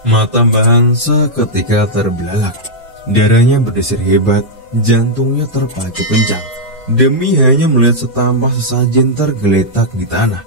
Mata Bahan seketika terbelalak. Darahnya berdesir hebat, jantungnya terpacu kencang, demi hanya melihat setampah sesajen tergeletak di tanah.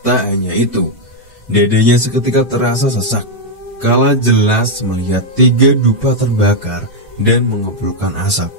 Tak hanya itu, dadanya seketika terasa sesak, kala jelas melihat 3 dupa terbakar dan mengepulkan asap.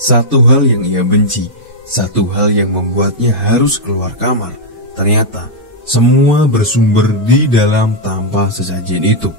Satu hal yang ia benci, satu hal yang membuatnya harus keluar kamar, ternyata semua bersumber di dalam tampah sesajen itu.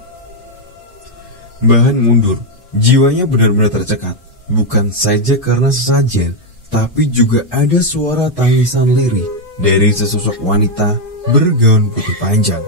Bahan mundur, jiwanya benar-benar tercekat, bukan saja karena sesajen, tapi juga ada suara tangisan lirih dari sesosok wanita bergaun putih panjang.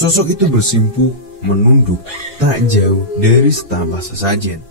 Sosok itu bersimpuh, menunduk tak jauh dari setampah sesajen.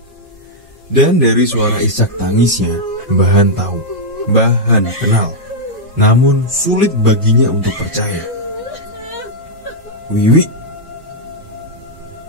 Dan dari suara isak tangisnya, Bahan tahu, Bahan kenal. Namun sulit baginya untuk percaya. Wiwi.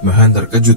Bahan terkejut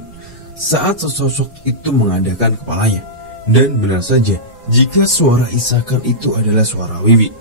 saat sesosok itu mengadakan kepalanya. Dan benar saja, jika suara isakan itu adalah suara Wiwi.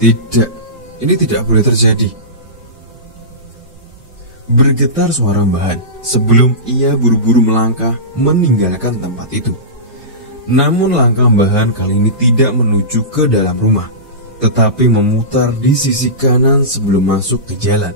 Tidak, ini tidak boleh terjadi. Bergetar suara Bahan sebelum ia buru-buru melangkah meninggalkan tempat itu. Namun langkah Bahan kali ini tidak menuju ke dalam rumah, tetapi memutar di sisi kanan sebelum masuk ke jalan.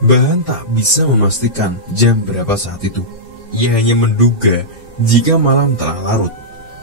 Bahan tak bisa memastikan jam berapa saat itu. Ia hanya menduga jika malam telah larut,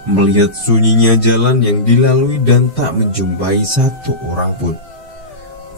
melihat sunyinya jalan yang dilalui dan tak menjumpai satu orang pun.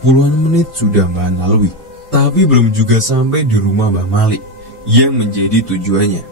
Puluhan menit sudah Bahan lalui, tapi belum juga sampai di rumah Mbah Malik yang menjadi tujuannya.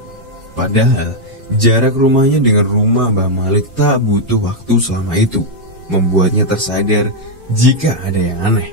Padahal jarak rumahnya dengan rumah Mbah Malik tak butuh waktu selama itu, membuatnya tersadar jika ada yang aneh.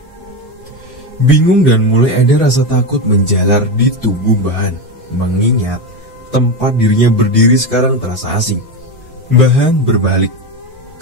Bingung dan mulai ada rasa takut menjalar di tubuh Bahan, mengingat tempat dirinya berdiri sekarang terasa asing. Bahan berbalik,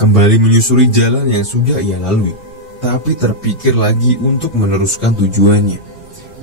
kembali menyusuri jalan yang sudah ia lalui, tapi terpikir lagi untuk meneruskan tujuannya.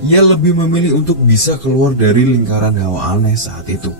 Ia lebih memilih untuk bisa keluar dari lingkaran hawa aneh saat itu.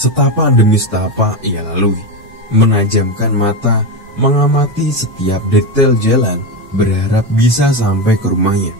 Setapak demi setapak ia lalui, menajamkan mata, mengamati setiap detail jalan, berharap bisa sampai ke rumahnya.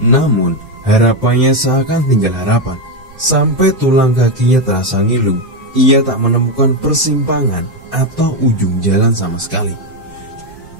Namun, harapannya seakan tinggal harapan. Sampai tulang kakinya terasa ngilu, ia tak menemukan persimpangan atau ujung jalan sama sekali.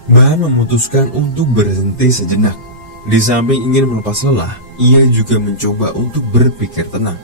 Bahan memutuskan untuk berhenti sejenak. Di samping ingin melepas lelah, ia juga mencoba untuk berpikir tenang.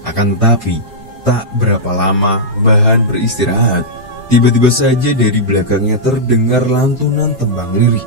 Akan tetapi, tak berapa lama Bahan beristirahat, tiba-tiba saja dari belakangnya terdengar lantunan tembang lirih.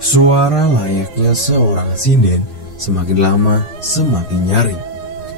Suara layaknya seorang sinden, semakin lama semakin nyaring,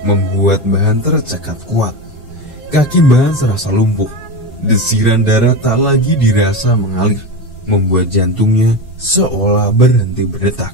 membuat Bahan tercekat kuat. Kaki Bahan serasa lumpuh, desiran darah tak lagi dirasa mengalir, membuat jantungnya seolah berhenti berdetak.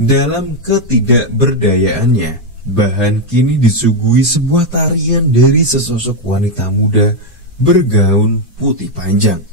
Dalam ketidakberdayaannya, Bahan kini disuguhi sebuah tarian dari sesosok wanita muda bergaun putih panjang,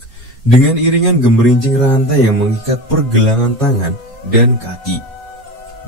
dengan iringan gemerincing rantai yang mengikat pergelangan tangan dan kaki.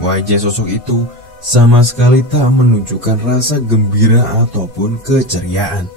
Wajah sosok itu sama sekali tak menunjukkan rasa gembira ataupun keceriaan,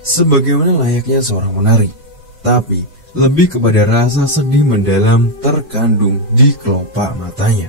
sebagaimana layaknya seorang menari, tapi lebih kepada rasa sedih mendalam terkandung di kelopak matanya.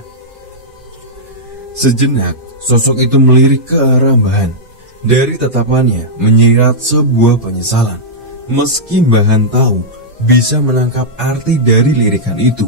Sejenak, sosok itu melirik ke arah Bahan. Dari tatapannya menyirat sebuah penyesalan. Meski Bahan tahu bisa menangkap arti dari lirikan itu,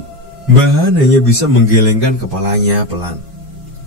Bahan hanya bisa menggelengkan kepalanya pelan,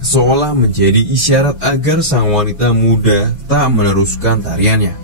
seolah menjadi isyarat agar sang wanita muda tak meneruskan tariannya.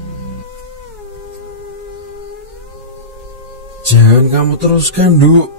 "Jangan kamu teruskan, Duk."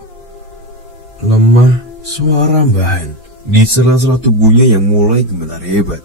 Lemah suara Bahan di sela-sela tubuhnya yang mulai gemetar hebat.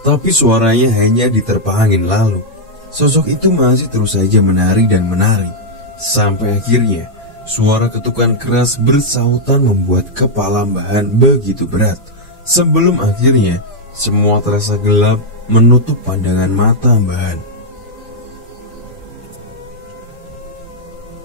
Tapi suaranya hanya diterpa angin lalu. Sosok itu masih terus saja menari dan menari. Sampai akhirnya, suara ketukan keras bersautan membuat kepala Bahan begitu berat. Sebelum akhirnya, semua terasa gelap menutup pandangan mata Bahan.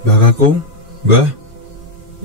"Mbah Kakung, Mbah,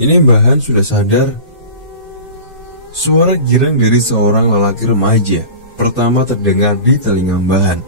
ini Bahan sudah sadar." Suara girang dari seorang lelaki remaja pertama terdengar di telinga Bahan.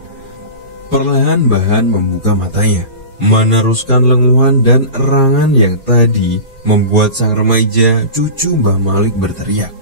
Perlahan Bahan membuka matanya. meneruskan lenguhan dan erangan yang tadi membuat sang remaja cucu Mbah Malik berteriak.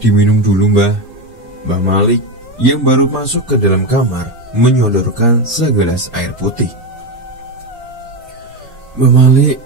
"Diminum dulu, Mbah." Mbah Malik yang baru masuk ke dalam kamar menyodorkan segelas air putih. "Mbah Malik,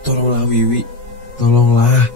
tolonglah Wiwi, tolonglah."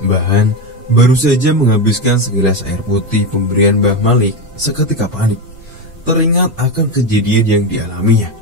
Bahan baru saja menghabiskan segelas air putih pemberian Mbah Malik, seketika panik, teringat akan kejadian yang dialaminya.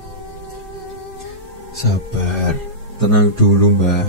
"Sabar, tenang dulu, Mbah.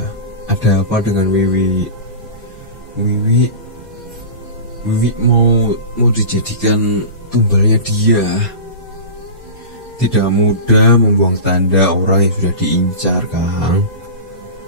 Ada apa dengan Wiwi?" Wiwi mau dijadikan tumbalnya dia." Tidak mudah membuang tanda orang yang sudah diincar, Kang.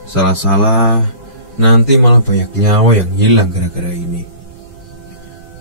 Salah-salah, nanti malah banyak nyawa yang hilang gara-gara ini.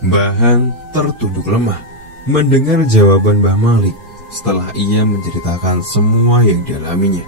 Bahan tertunduk lemah mendengar jawaban Mbah Malik setelah ia menceritakan semua yang dialaminya.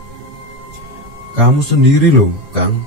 "Kamu sendiri loh, Kang.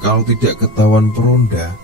Kalau tidak ketahuan peronda,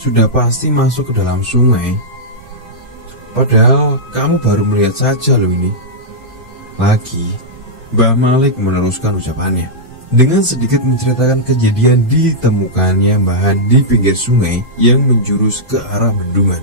sudah pasti masuk ke dalam sungai. Padahal kamu baru melihat saja loh ini." Lagi, Mbah Malik meneruskan ucapannya dengan sedikit menceritakan kejadian ditemukannya bahan di pinggir sungai yang menjurus ke arah bendungan.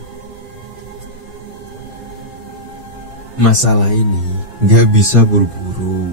"Masalah ini gak bisa buru-buru,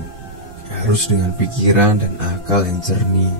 harus dengan pikiran dan akal yang jernih.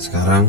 Sekarang,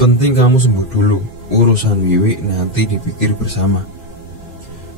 penting kamu sembuh dulu, urusan Wiwi nanti dipikir bersama."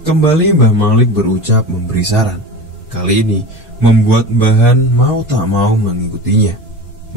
Kembali Mbah Malik berucap memberi saran. Kali ini membuat Bahan mau tak mau mengikutinya,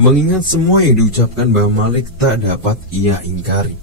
mengingat semua yang diucapkan Mbah Malik tak dapat ia ingkari.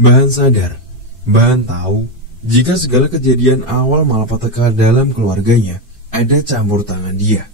Bahan sadar, Bahan tahu jika segala kejadian awal malapetaka dalam keluarganya ada campur tangan dia.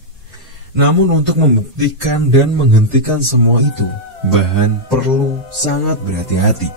Namun untuk membuktikan dan menghentikan semua itu, Bahan perlu sangat berhati-hati.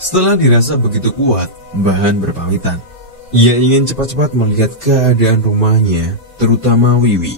Setelah dirasa begitu kuat, Bahan berpamitan. Ia ingin cepat-cepat melihat keadaan rumahnya, terutama Wiwi.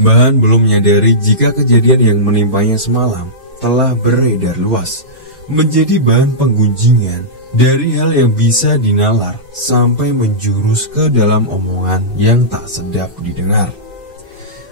Bahan belum menyadari jika kejadian yang menimpanya semalam telah beredar luas, menjadi bahan penggunjingan dari hal yang bisa dinalar sampai menjurus ke dalam omongan yang tak sedap didengar.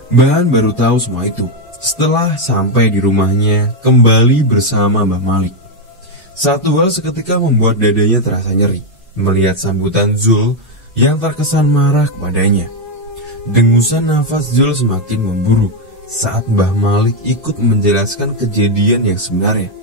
Bahan baru tahu semua itu setelah sampai di rumahnya kembali bersama Mbah Malik. Satu hal seketika membuat dadanya terasa nyeri, melihat sambutan Zul yang terkesan marah kepadanya. Dengusan nafas Zul semakin memburuk saat Mbah Malik ikut menjelaskan kejadian yang sebenarnya.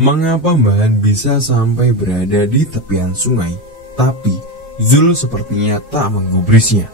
Mengapa Bahan bisa sampai berada di tepian sungai, tapi Zul sepertinya tak menggubrisnya.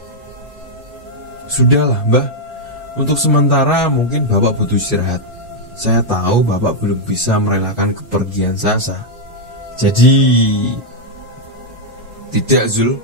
"Sudahlah, Mbah. Untuk sementara mungkin Bapak butuh istirahat. Saya tahu Bapak belum bisa merelakan kepergian Sasa. Jadi..." "Tidak, Zul.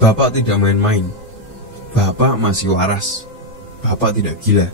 Bapak tidak main-main. Bapak masih waras. Bapak tidak gila."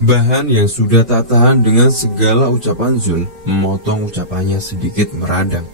Bahan yang sudah tak tahan dengan segala ucapan Zul memotong ucapannya sedikit meradang.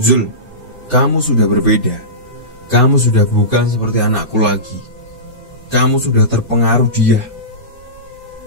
"Zul, kamu sudah berbeda. Kamu sudah bukan seperti anakku lagi. Kamu sudah terpengaruh dia.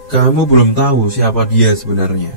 Kamu belum tahu siapa dia sebenarnya."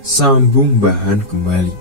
Sambung Bahan kembali.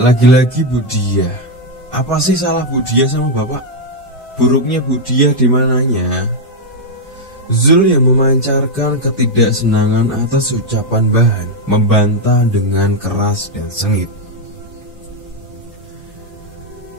"Lagi-lagi Budia. Apa sih salah Budia sama Bapak? Buruknya Budia di mananya?" Zul yang memancarkan ketidaksenangan atas ucapan Bahan membantah dengan keras dan sengit.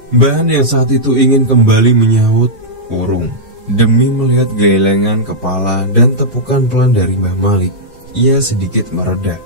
Bahan yang saat itu ingin kembali menyahut, urung, demi melihat gelengan kepala dan tepukan pelan dari Mbah Malik. Ia sedikit mereda,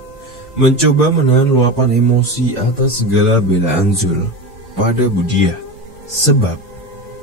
mencoba menahan luapan emosi atas segala belaan Zul pada Budia, sebab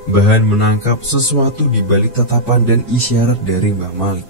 Bahan menangkap sesuatu di balik tatapan dan isyarat dari Mbah Malik.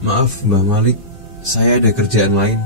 "Maaf Mbah Malik, saya ada kerjaan lain.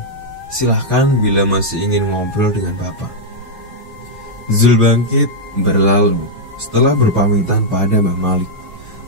Silahkan bila masih ingin ngobrol dengan Bapak." Zul bangkit berlalu setelah berpamitan pada Mbah Malik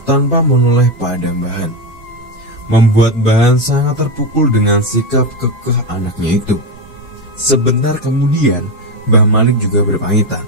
tanpa menoleh pada Bahan, membuat Bahan sangat terpukul dengan sikap kekeh anaknya itu. Sebentar kemudian Mbah Malik juga berpamitan.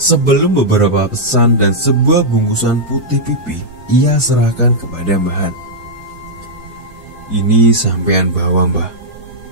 Sebelum beberapa pesan dan sebuah bungkusan putih pipi ia serahkan kepada Bahan. "Ini sampean bawa, Mbah.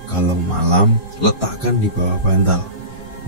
Kalau malam letakkan di bawah bantal.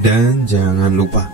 Dan jangan lupa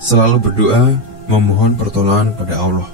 selalu berdoa memohon pertolongan pada Allah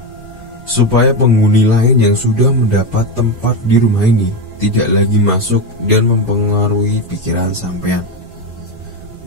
supaya penghuni lain yang sudah mendapat tempat di rumah ini tidak lagi masuk dan mempengaruhi pikiran sampean.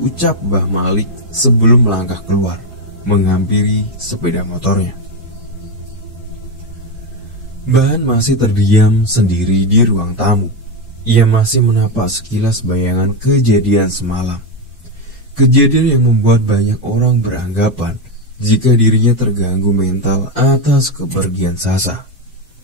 Ucap Mbah Malik sebelum melangkah keluar, menghampiri sepeda motornya. Bahan masih terdiam sendiri di ruang tamu. Ia masih menapak sekilas bayangan kejadian semalam. Kejadian yang membuat banyak orang beranggapan jika dirinya terganggu mental atas kepergian Sasa.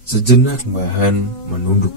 Sejenak Bahan menunduk,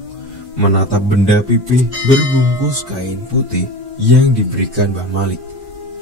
menatap benda pipih berbungkus kain putih yang diberikan Mbah Malik.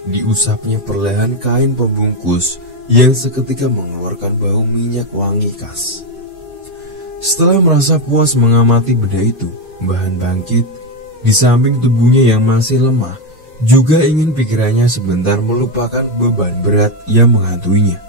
Diusapnya perlahan kain pembungkus yang seketika mengeluarkan bau minyak wangi khas. Setelah merasa puas mengamati benda itu, Bahan bangkit. Di samping tubuhnya yang masih lemah, juga ingin pikirannya sebentar melupakan beban berat yang menghantuinya.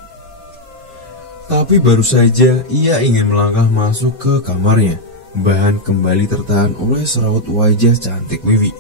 Tapi baru saja ia ingin melangkah masuk ke kamarnya, Bahan kembali tertahan oleh seraut wajah cantik Wiwi.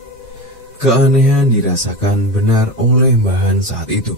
Keanehan dirasakan benar oleh Bahan saat itu,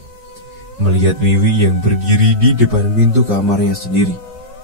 melihat Wiwi yang berdiri di depan pintu kamarnya sendiri,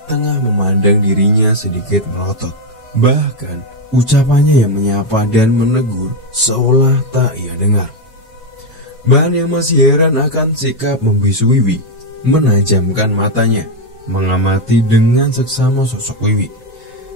tengah memandang dirinya sedikit melotot. Bahkan ucapannya yang menyapa dan menegur seolah tak ia dengar. Bahan yang masih heran akan sikap membisu Wiwi, menajamkan matanya, mengamati dengan seksama sosok Wiwi.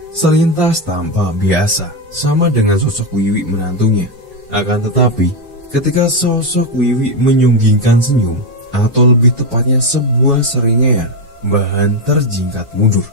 Selintas tampak biasa, sama dengan sosok Wiwi menantunya. Akan tetapi, ketika sosok Wiwi menyunggingkan senyum, atau lebih tepatnya sebuah seringaian, Bahan terjingkat mundur.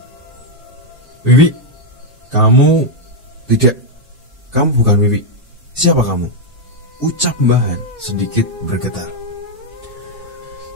Wiwi, kamu bukan Wiwi. Siapa kamu? Ucap Bahan sedikit bergetar.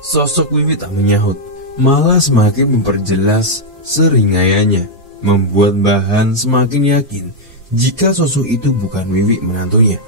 Sosok Wiwi tak menyahut, malah semakin memperjelas seringaiannya, membuat Bahan semakin yakin jika sosok itu bukan Wiwi menantunya.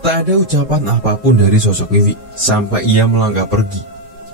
Tak ada ucapan apapun dari sosok Wiwi sampai ia melangkah pergi,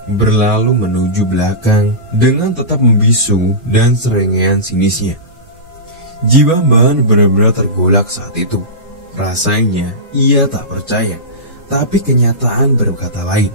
berlalu menuju belakang dengan tetap membisu dan serengaian sinisnya. Jiwa Bahan benar-benar tergolak saat itu. Rasanya ia tak percaya, tapi kenyataan berkata lain.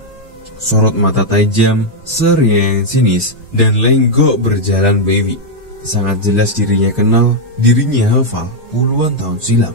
Sorot mata tajam, serangaian sinis, dan lenggok berjalan Wiwi. Sangat jelas dirinya kenal, dirinya hafal puluhan tahun silam.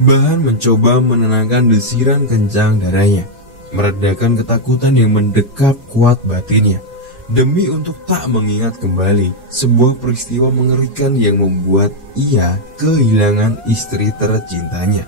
Bahan mencoba menenangkan desiran kencang darahnya, meredakan ketakutan yang mendekap kuat batinnya, demi untuk tak mengingat kembali sebuah peristiwa mengerikan yang membuat ia kehilangan istri tercintanya.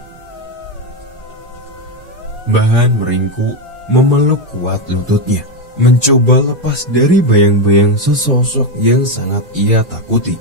Bahan meringkuk, memeluk kuat lututnya, mencoba lepas dari bayang-bayang sesosok yang sangat ia takuti.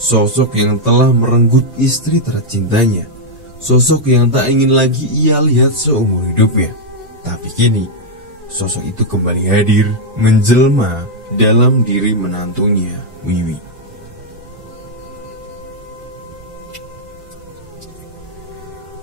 Sosok yang telah merenggut istri tercintanya, sosok yang tak ingin lagi ia lihat seumur hidupnya. Tapi kini sosok itu kembali hadir, menjelma dalam diri menantunya, Wiwi.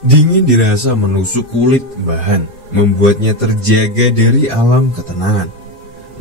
Dingin dirasa menusuk kulit Bahan, membuatnya terjaga dari alam ketenangan.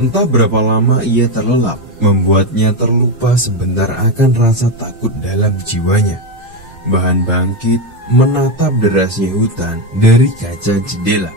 Entah berapa lama ia terlelap, membuatnya terlupa sebentar akan rasa takut dalam jiwanya. Bahan bangkit, menatap derasnya hutan dari kaca jendela.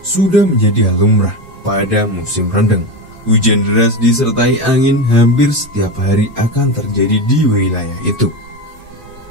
Sudah menjadi hal lumrah pada musim rendeng. Hujan deras disertai angin hampir setiap hari akan terjadi di wilayah itu.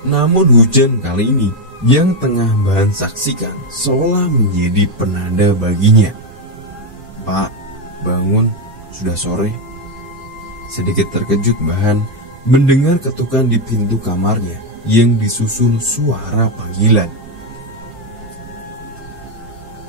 Namun hujan kali ini yang tengah Bahan saksikan seolah menjadi penanda baginya. Pak, bangun, sudah sore. Sedikit terkejut Bahan mendengar ketukan di pintu kamarnya yang disusul suara panggilan.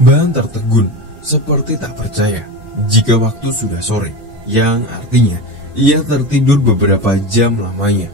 Bahan tertegun, seperti tak percaya jika waktu sudah sore, yang artinya ia tertidur beberapa jam lamanya.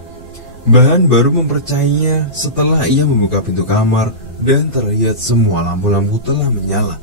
Bahan baru mempercayainya setelah ia membuka pintu kamar dan terlihat semua lampu-lampu telah menyala,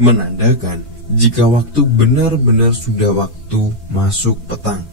menandakan jika waktu benar-benar sudah waktu masuk petang.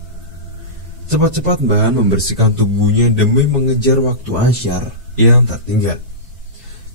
Cepat-cepat Bahan membersihkan tubuhnya demi mengejar waktu asyar yang tertinggal.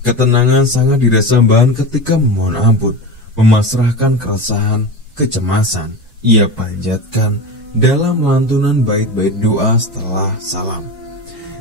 Ketenangan sangat dirasa Bahan ketika memohon ampun, memasrahkan keresahan, kecemasan ia panjatkan dalam lantunan bait-bait doa setelah salam.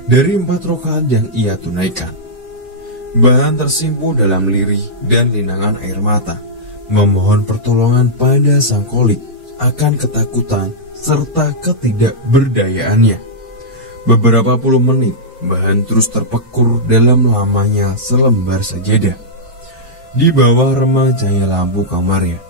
Dari 4 rakaat yang ia tunaikan, Bahan tersimpul dalam lirih dan linangan air mata, memohon pertolongan pada sang kolik akan ketakutan serta ketidakberdayaannya. Beberapa puluh menit, Bahan terus terpekur dalam lamanya selembar sajadah di bawah remah cahaya lampu kamarnya,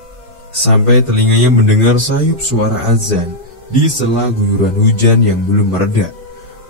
sampai telinganya mendengar sayup suara azan di sela guyuran hujan yang belum mereda,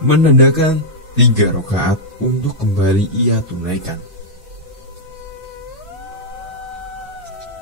menandakan 3 rakaat untuk kembali ia tunaikan.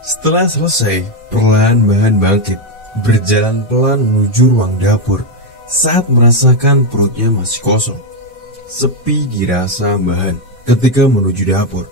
Setelah selesai, perlahan Bahan bangkit, berjalan pelan menuju ruang dapur saat merasakan perutnya masih kosong. Sepi dirasa Bahan ketika menuju dapur,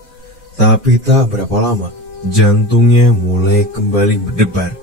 tapi tak berapa lama jantungnya mulai kembali berdebar.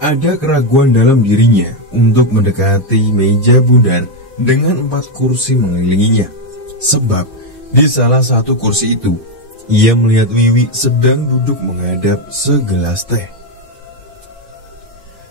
Ada keraguan dalam dirinya untuk mendekati meja bundar dengan 4 kursi mengelilinginya, sebab di salah satu kursi itu ia melihat Wiwi sedang duduk menghadap segelas teh.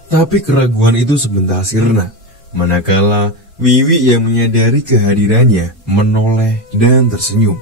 Tapi keraguan itu sebentar sirna, manakala Wiwi yang menyadari kehadirannya menoleh dan tersenyum.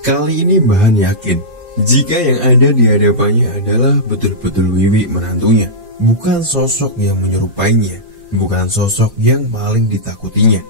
Kali ini Bahan yakin jika yang ada di hadapannya adalah betul-betul Wiwi menantunya, bukan sosok yang menyerupainya, bukan sosok yang paling ditakutinya.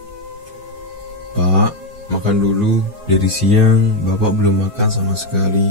"Pak, makan dulu, dari siang Bapak belum makan sama sekali,"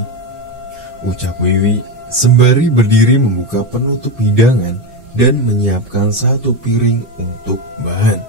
ucap Wiwi sembari berdiri membuka penutup hidangan dan menyiapkan 1 piring untuk Bahan.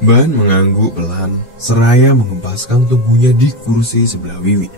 Bahan mengangguk pelan seraya mengempaskan tubuhnya di kursi sebelah Wiwi.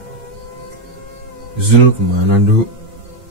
"Zul kemana, Duk?"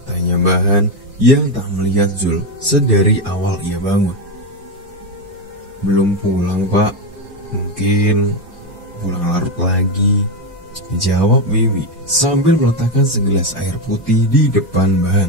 tanya Bahan yang tak melihat Zul sedari awal ia bangun. "Belum pulang, Pak. Mungkin pulang larut lagi," jawab Wiwi sambil meletakkan segelas air putih di depan Bahan.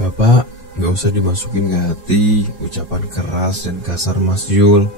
"Bapak, gak usah dimasukin ke hati ucapan keras dan kasar Mas Zul.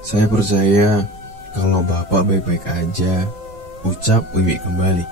Saya percaya kalau Bapak baik-baik aja," ucap Wiwi kembali.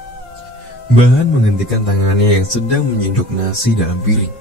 Bahan menghentikan tangannya yang sedang menyendok nasi dalam piring.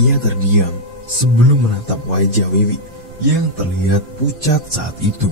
Ia terdiam sebelum menatap wajah Wiwi yang terlihat pucat saat itu.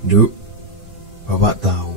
"Duk, Bapak tahu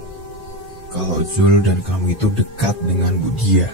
kalau Zul dan kamu itu dekat dengan Bu Dia.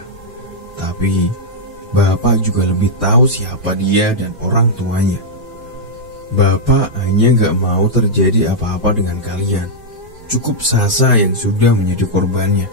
Tapi Bapak juga lebih tahu siapa dia dan orang tuanya. Bapak hanya gak mau terjadi apa-apa dengan kalian. Cukup Sasa yang sudah menjadi korbannya.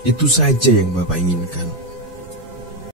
Itu saja yang Bapak inginkan.